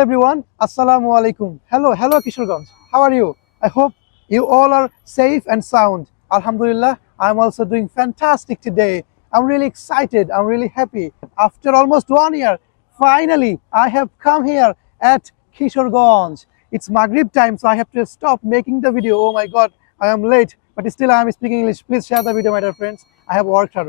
Hello everyone, Assalamu alaikum. Hello Kishorganj. How are you? I hope you all are safe and sound. Alhamdulillah, I'm also doing fantastic today. I'm really excited. I'm really happy. After almost 1 year, finally, I have come here at Kishorganj. It's Maghrib time, so I have to stop making the video. Oh my God, I am late, but still I am speaking English. Please share the video, my dear friends. I have worked hard,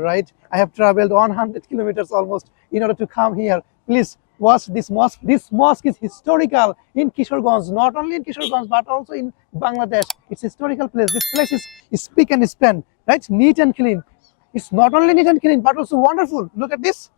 right? I have traveled 100 kilometers almost in order to come here. Please watch this mosque. This mosque is historical in Kishorganj, not only in Kishorganj but also in Bangladesh. It's a historical place. This place is spick and span, right? Neat and clean. It's not only neat and clean but also wonderful. Look at this.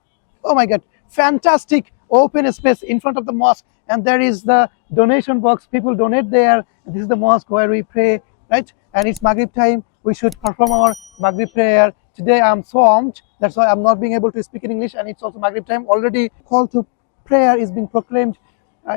Oh my God, fantastic open space in front of the mosque, and there is the donation box. People donate there. This is the mosque where we pray, right? And it's Maghrib time. We should perform our Maghrib prayer. Today I'm swamped. That's why I'm not being able to speak in English, and it's also Maghrib time. Already call to prayer is being proclaimed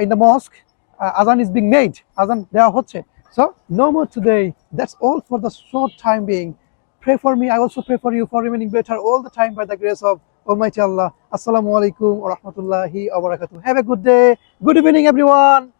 in the mosque. Azan is being made. Azan dewa hocche. So no more today. That's all for the short time being. Pray for me. I also pray for you for remaining better all the time by the grace of Almighty Allah. Assalamu alaikum wa rahmatullahi wa barakatuh. Have a good day. Good evening, everyone.